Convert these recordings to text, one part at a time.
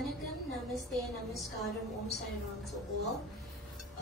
Vanakkam, Namaste, Namaskaram, Om Sai Ram to all.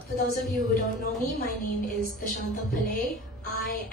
For those of you who don't know me, my name is Dashanta Pillai. I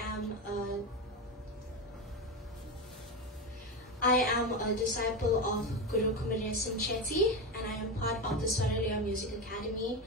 am a disciple of Guru Kumareya Singh Chetty, and I am part of the Swaralaya Music Academy.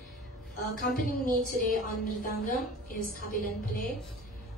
Accompanying me today on Mridangam is Kabilan Pillai.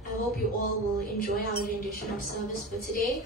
I hope you all will enjoy our rendition of service for today,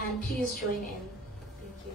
and please join in. Thank you.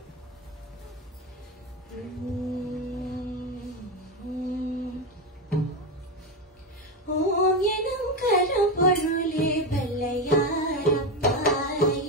Om Yanam Karam Parule Ballayarappa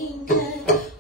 Inga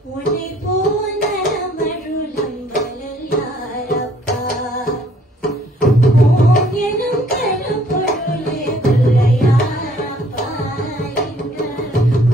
Une Pona Marulam Ballayarappa. Om Yanam Karam Parule Ballayarappa Inga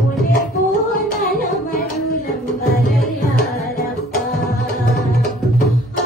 Une Pona Marulam Ballayarappa.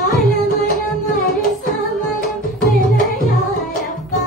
Alamaram Arasamaram Ballayarappa.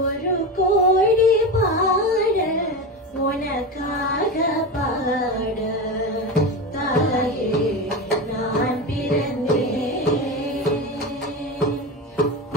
ஒரு கோடி பாட உனக்காக பாட தாயே நான் பிறந்தேன்.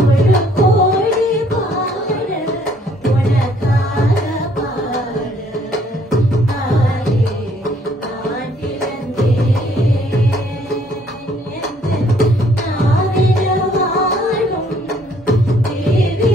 ஒரு கோடி பாட உனக்காக பாட தாயே நான் பிறந்தேன். நாவில வாழும் தேவி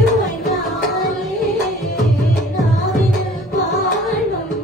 நாவில வாழும்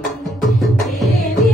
தேவி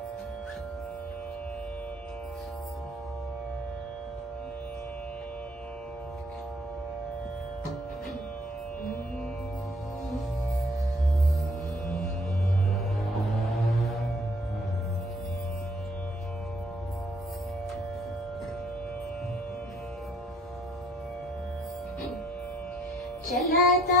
चलाता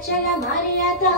चला मारियाता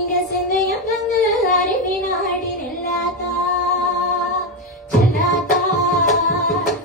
इंग सिंधयम வந்து அறிவினாடி நில்லாता चलाता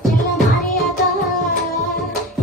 चला मारियाता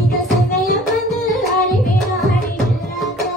इंग सिंधयम வந்து அறிவினாடி நில்லாता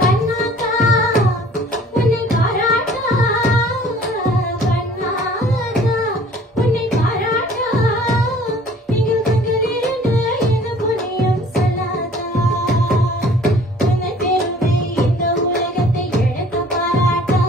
பண்ணாता உன்னை பாராட்டா பண்ணாता உன்னை பாராட்டா இங்க கங்கரிருங்க என்ன புரியும் சொல்லாதா உன்னை பெருமை இந்த உலகத்தை எடுக்க பாராட்டா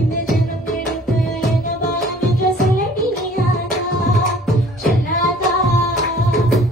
இந்த ஜனம் எடுத்து என்ன பலம் என்று சொல்லடி நீயாதா சொல்லாதா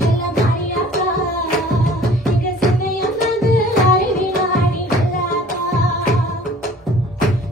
செல்ல மாரியாதா இங்க சிந்தையம் வந்து அறிவினாடி நல்லாதா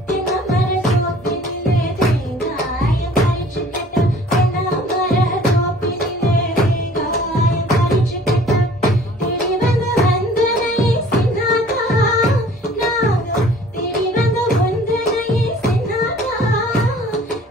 தென்ன மர தோப்பினிலே தேங்காயம் பறிச்சுக்கிட்ட தென்ன மர தோப்பினிலே தேங்காயம் பறிச்சுக்கிட்ட தேடி வந்த வந்தனையே சின்னாதா நாங்க தேடி வந்த வந்தனையே சின்னாதா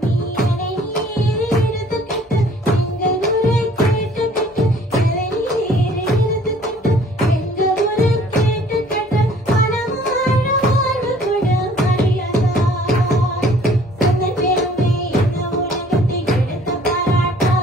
நீ என்னை நீர் எடுத்துக்கிட்ட எங்கள் ஊரை கேட்டுக்கிட்ட என்னை நீர் எடுத்துக்கிட்ட எங்கள் ஊரை கேட்டுக்கிட்ட மனமாழ வாழ்வு கொடு மரியாதா சொன்ன பெருமை இந்த உலகத்தை எடுத்த பாராட்டா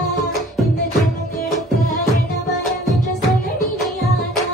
இந்த ஜனம் எடுக்க என்ன வரம் என்று சொல்லடி நீயாதா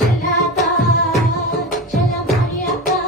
சொல்லாதா சொல்ல மாரியாதா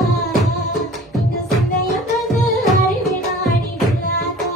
இங்க சிந்தையம் வந்து அறிவினாடி நில்லாதா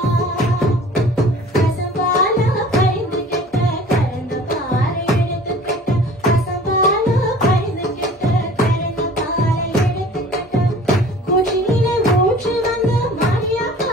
கசபால பறிந்து கெட்ட கரந்த பாறை எடுத்துக்கிட்ட கசபால பறிந்து கெட்ட கரந்த பாறை எடுத்துக்கிட்ட கோஷினில மூச்சு வந்த மாரியாதா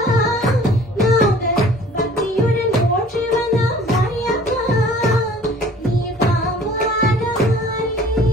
நாங்க பக்தியுடன் மூச்சு வந்த மாரியாதா நீ பாவாத மாறி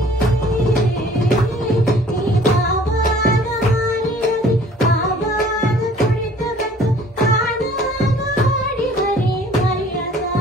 நீ பாவாத மாறியதி பாவாத துடித்தவர்க்கு தானாக ஆடி வரி மரியாதா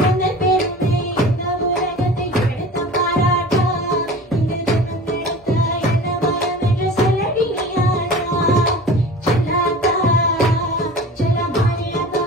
உன்னை பெருமை இந்த உலகத்தை எடுத்த பாராட்டா இந்த ஜனம் எடுத்த என்ன வரம் என்று சொல்லடி நீயாதா சொல்லாதா சொல்ல மாரியாதா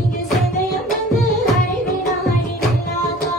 இங்க சிந்தையம் வந்து அறிவினாடி நில்லாதா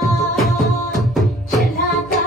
சொல்லாதா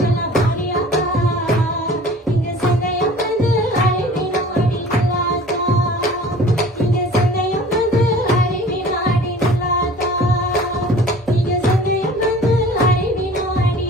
சொல்ல மாரியாதா இங்க சிந்தையம் வந்து அறிவினாடி நில்லாதா இங்க சிந்தையம் வந்து அறிவினாடி நில்லாதா இங்க சிந்தையம் வந்து அறிவினாடி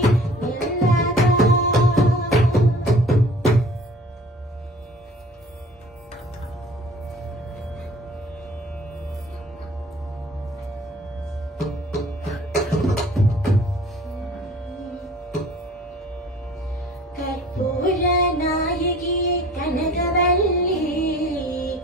கற்பூர நாயகியே கனகவல்லி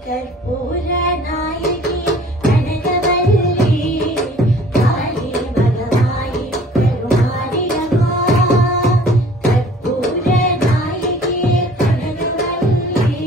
கற்பூர நாயகி கனகவல்லி காளி மகமாயி பெருமாரியம்மா கற்பூர நாயகியே கனகவல்லி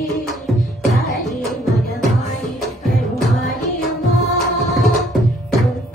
காளி மகமாயி பெருமாரியம்மா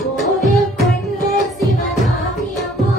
கோவில் கொண்ட சிவகாமியம்மா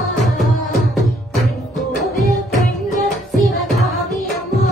கோவில் கொண்ட சிவகாமியம்மா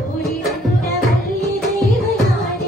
கூடி வந்த வள்ளி தேவயானி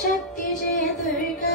सर्वशक्ति जय दुर्गा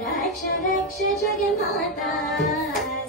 रक्ष रक्ष जगन्माता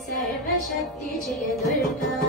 सर्वशक्ति जय दुर्गा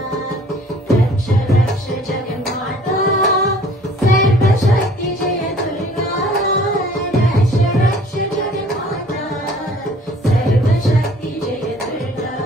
रक्ष रक्ष जगन्माता सर्वशक्ति जय दुर्गा रक्ष रक्ष जगन्माता सर्वशक्ति जय दुर्गा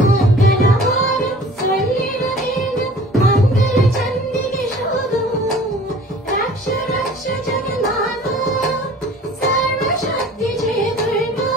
मंगलहारं சொல்லிடவேன் मंगल चंडिके शोभम् रक्ष रक्ष जगन्माता सर्वशक्ति जय दुर्गा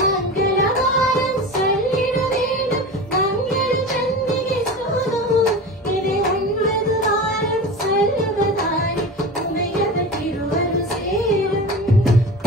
मंगलहारं சொல்லிடவேன் मंगल चंडिके शोभम् இது ஒன்பது வாரம் சொல்லுவதாலே உமையது திருவரு சேரும்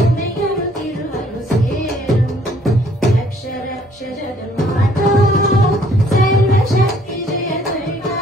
உமையது திருவரு சேரும் रक्ष रक्ष जगन्माता सर्वशक्ति जय दुर्गा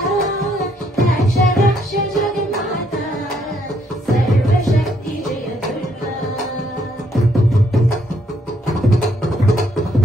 रक्ष रक्ष जगन्माता सर्वशक्ति जय दुर्गा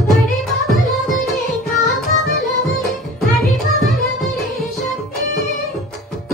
बड़े बबलवले काकबलवले हरिबबलवले शक्ति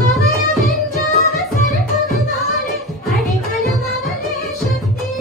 अभयवेंजाव सर्पवदाले हरिबलवले शक्ति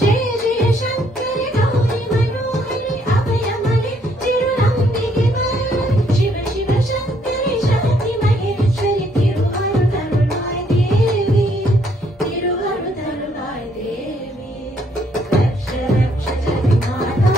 जय जय शंकरि गौरी मनोहरि अभयमले तिरुनंदिगे शिव शिव शंकरि शक्ति महेश्वरि तिरुवरुतरुणाय देवी तिरुवरुतरुणाय देवी रक्ष रक्ष जगन्माता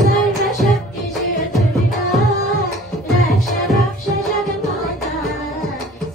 सर्वशक्ति जय दुर्गा रक्ष रक्ष जगन्माता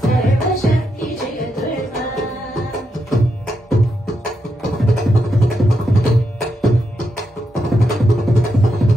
सर्वशक्ति जय दुर्गा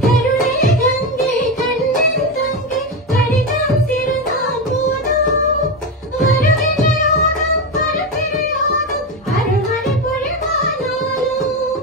கருணை கங்கை கண்ணன் தங்கை கடிதம் திருநாள் போதும் வரவில்லை யோகம் பரப்பிடு யோகம் அருள்மழை பொழிவானாலும்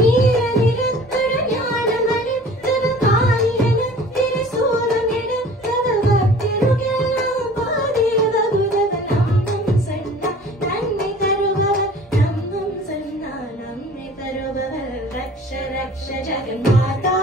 நீர நிறுத்துற ஞானமலி தவ காலியன திரிசூலமிட தவ பக்திருக்கெல்லாம் பாதிரதகுதவ நம்மும் சொன்னா நன்மை தருபவர் நம்மும் சொன்னா நன்மை தருபவர் ரக்ஷ ரக்ஷ ஜகன்மாதா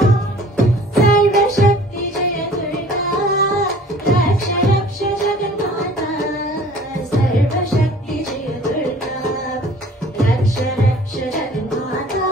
सर्वशक्ति जय दुर्गा रक्ष रक्ष जगन्माता सर्वशक्ति जय दुर्गा रक्ष रक्ष जगन्माता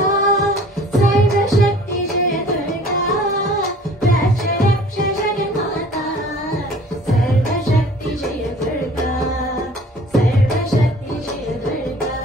सर्वशक्ति जय दुर्गा रक्ष रक्ष जगन्माता सर्वशक्ति जय दुर्गा सर्वशक्ति जय दुर्गा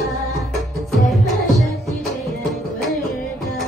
सर्वशक्ति जय Durga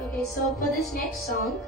Okay, so for this next song,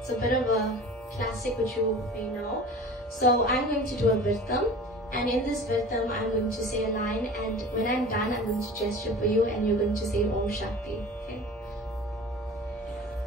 it's a bit of a classic which you may know. So I'm going to do a Virtham, and in this Virtham I'm going to say a line, and when I'm done I'm going to gesture for you and you're going to say Om Shakti. Okay?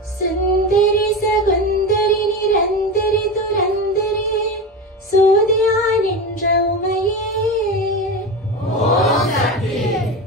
Sundari Sagundari Nirandari Durandari Sodhya Ninja Umaye Om Shakti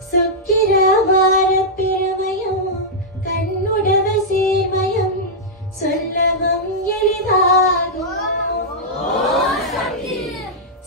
Sukkira Vara Piramayam Kannudava Semayam Sollavam Yelidagum Om Shakti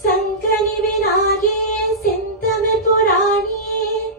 Sankani Vinagye Sintamil Puraniye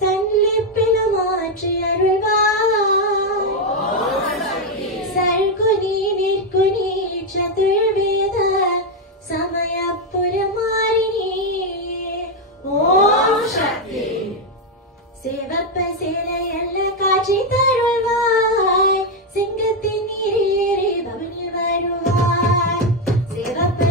Sanlippinam Aatri Arulvaay Om Shakti Sarguni Nirguni Chaturveda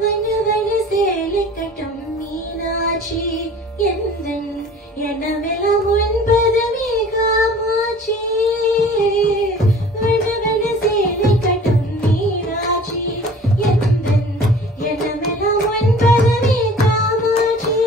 வனவன சேலைக்கட்டும் Meenakshi எந்தன் எனவெல்லாம் 9 மேகாமாட்சி வனவன சேலைக்கட்டும் மீனாட்சி எந்தன் எனவெல்லாம் 9 மேகாமாட்சி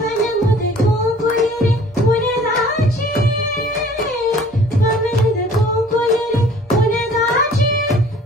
வனமுது பூங்குயிலே உனதாட்சி வனமுது பூங்குயிலே உனதாட்சி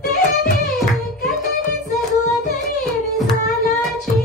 தேவி கண்ணனின் சகோதரி விசாலாட்சி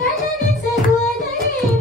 கண்ணனின் சகோதரி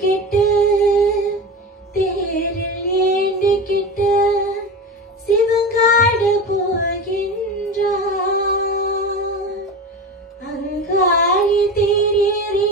ஏந்திக்கிட்டு தேரில் ஏந்திக்கிட்டு சிவங்காடு போகின்றார். அங்காளி தேரேறி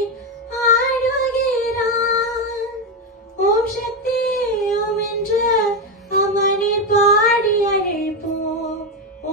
ஆடுகிறான். ஓம் சக்தி ஓம் என்ற அம்மனை பாடி அழைப்போம்.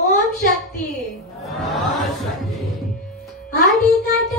ஓம் சக்தி ஆடிக்காட்ட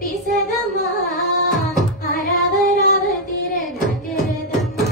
பிசகம்மா அரவரவ திரநகரதம்மா.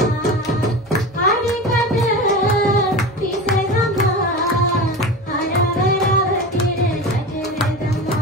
ஆடிக்காட்ட பிசகம்மா அரவரவ திரநகரதம்மா.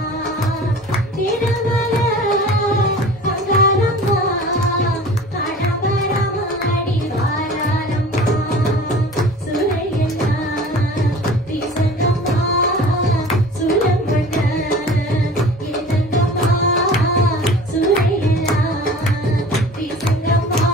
திருமல அங்காளம்மா அடபரம அடிவாராளம்மா. சுரையண்ணா பிசகம்மா சுரம்பண்ண ஏதங்கம்மா. சுரையண்ணா பிசகம்மா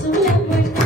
சுரம்பண்ண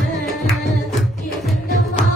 ஏதங்கம்மா.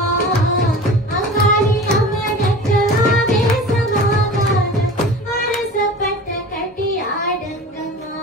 அங்காளி அம்மனற்ற ஆவேசமாக அரசப்பட்ட கட்டி ஆடுங்கம்மா.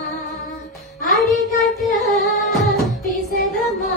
ஆடிக்காட்டு பிசகம்மா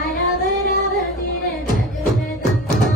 அரவரவ திரநகரதம்மா.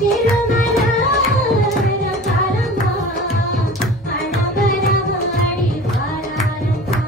திருமல அங்காளம்மா அடபரம அடிவாராளம்மா.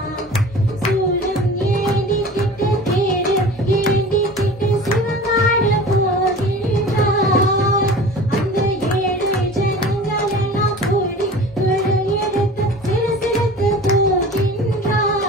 சூலம் ஏந்திக்கிட்டு தேரு ஏந்திக்கிட்டு சிவங்காடு போகின்றார். அந்த ஏழு ஜனங்களெல்லாம் கூடி குரல் எடுத்து சிறுசிறுத்து போகின்றார்.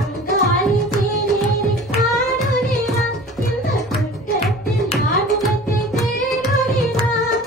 அங்காளி தேரேறி ஆடுகிறான். இந்த கூட்டத்தில் ஆடுவத்தை தேடுகிறான்.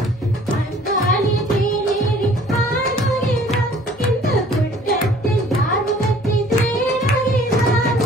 அங்காளி தேரேறி ஆடுகிறான். இந்த கூட்டத்தில் ஆடுவத்தை தேடுகிறான்.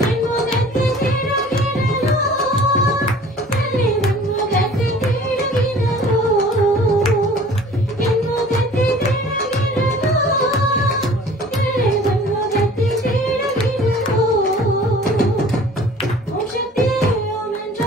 வெண்முகத்தை தேடுகிறோ தன்னை வெண்முகத்தை தேடுகிறோ. என் முகத்தை தேடுகிறோ தன்னை வெண்முகத்தை தேடுகிறோ. ஓம் சக்தி ஓம் என்ற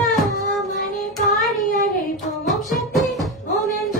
அம்மனை பாடி அழைப்போம். ஓம் சக்தி ஓம் என்ற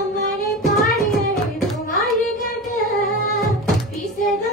அம்மனை பாடி அழைப்போம். ஆழிகாட்ட பிசகம்மா